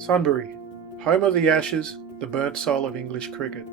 Sunbury, home of the Ashes, the burnt soul of English cricket.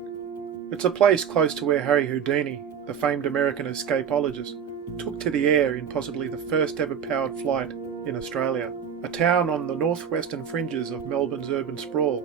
It's a place close to where Harry Houdini, the famed American escapologist, took to the air in possibly the first ever powered flight in Australia. A town on the northwestern fringes of Melbourne's urban sprawl,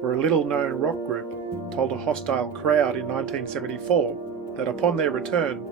where a little-known rock group told a hostile crowd in 1974 that upon their return,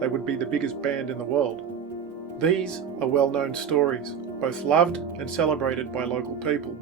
they would be the biggest band in the world. These are well-known stories, both loved and celebrated by local people.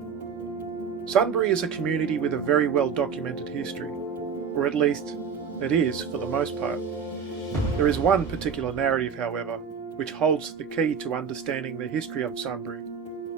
Sunbury is a community with a very well-documented history, or at least it is for the most part. There is one particular narrative, however, which holds the key to understanding the history of Sunbury,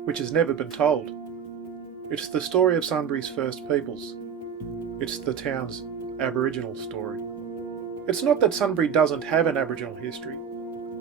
which has never been told. It's the story of Sunbury's first peoples. It's the town's Aboriginal story. It's not that Sunbury doesn't have an Aboriginal history.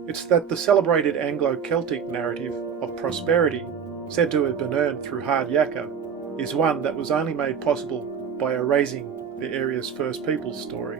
It's that the celebrated Anglo-Celtic narrative of prosperity, said to have been earned through hard yakka, is one that was only made possible by erasing the area's first peoples story.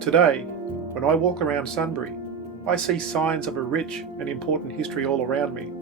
Today, when I walk around Sunbury, I see signs of a rich and important history all around me.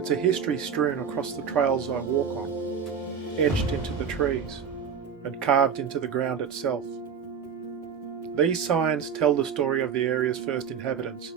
It's a history strewn across the trails I walk on, etched into the trees, and carved into the ground itself. These signs tell the story of the area's first inhabitants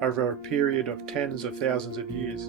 over a period of tens of thousands of years.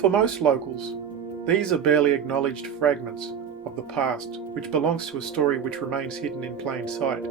For most locals, these are barely acknowledged fragments of the past, which belongs to a story which remains hidden in plain sight,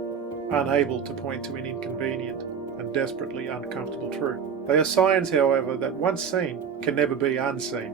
unable to point to an inconvenient and desperately uncomfortable truth. They are signs, however, that once seen can never be unseen.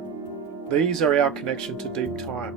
These are our connection to deep time,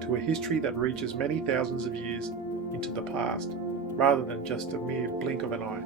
to a history that reaches many thousands of years into the past, rather than just a mere blink of an eye.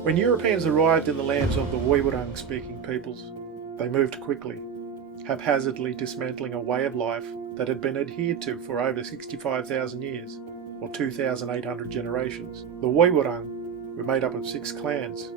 When Europeans arrived in the lands of the Woiwurrung speaking peoples, they moved quickly, haphazardly dismantling a way of life that had been adhered to for over 65,000 years, or 2,800 generations. The Woiwurrung were made up of 6 clans,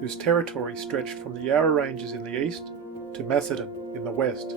whose territory stretched from the Yarra Ranges in the east to Macedon in the west.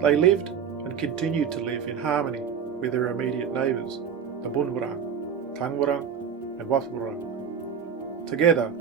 They lived and continued to live in harmony with their immediate neighbours, the Bunwurrung, Tangwurrung and Woiwurrung. Together,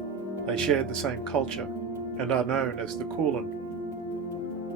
they shared the same culture and are known as the Kulin.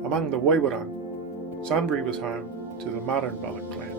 Among the Woiwurrung, Sunbury was home to the Murrumbullock clan.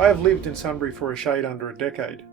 I have lived in Sunbury for a shade under a decade.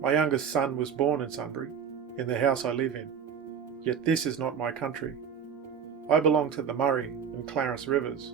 My youngest son was born in Sunbury, in the house I live in. Yet this is not my country. I belong to the Murray and Clarence Rivers.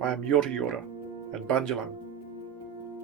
I am Yorta Yorta and Bundjalung.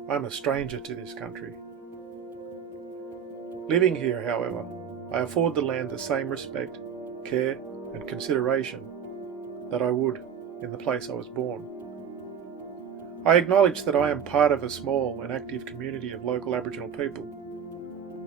I am a stranger to this country. Living here, however, I afford the land the same respect, care and consideration that I would in the place I was born. I acknowledge that I am part of a small and active community of local Aboriginal people.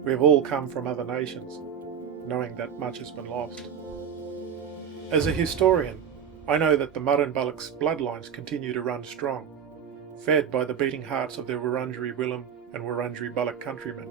We have all come from other nations, knowing that much has been lost. As a historian, I know that the Murrumbullock's bloodlines continue to run strong, fed by the beating hearts of their Wurundjeri Willem and Wurundjeri Bullock countrymen.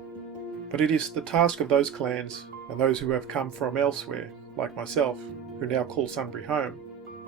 But it is the task of those clans and those who have come from elsewhere, like myself, who now call Sunbury home,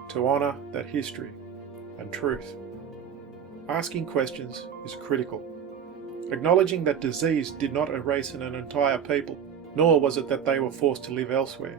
to honour that history and truth. Asking questions is critical. Acknowledging that disease did not erase an entire people, nor was it that they were forced to live elsewhere.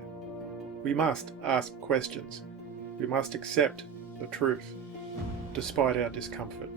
We must ask questions. We must accept the truth, despite our discomfort.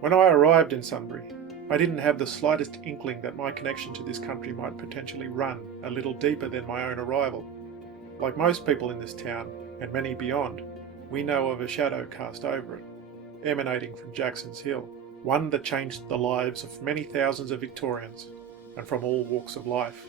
When I arrived in Sunbury, I didn't have the slightest inkling that my connection to this country might potentially run a little deeper than my own arrival. Like most people in this town, and many beyond, we know of a shadow cast over it, emanating from Jackson's Hill, one that changed the lives of many thousands of Victorians, and from all walks of life.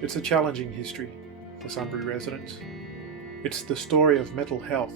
It's a challenging history for Sunbury residents. It's the story of mental health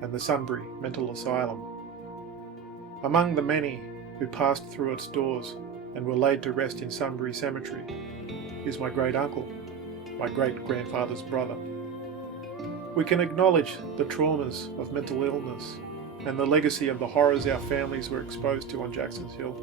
and the Sunbury Mental Asylum. Among the many who passed through its doors and were laid to rest in Sunbury Cemetery is my great-uncle, my great-grandfather's brother. We can acknowledge the traumas of mental illness and the legacy of the horrors our families were exposed to on Jackson's Hill.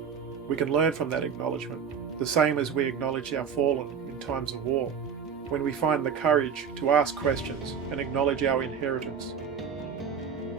We can learn from that acknowledgement, the same as we acknowledge our fallen in times of war, when we find the courage to ask questions and acknowledge our inheritance.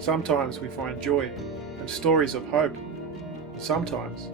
Sometimes we find joy and stories of hope, and sometimes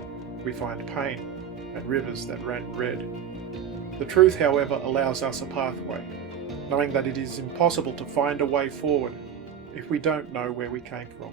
we find pain and rivers that ran red. The truth, however, allows us a pathway, knowing that it is impossible to find a way forward if we don't know where we came from.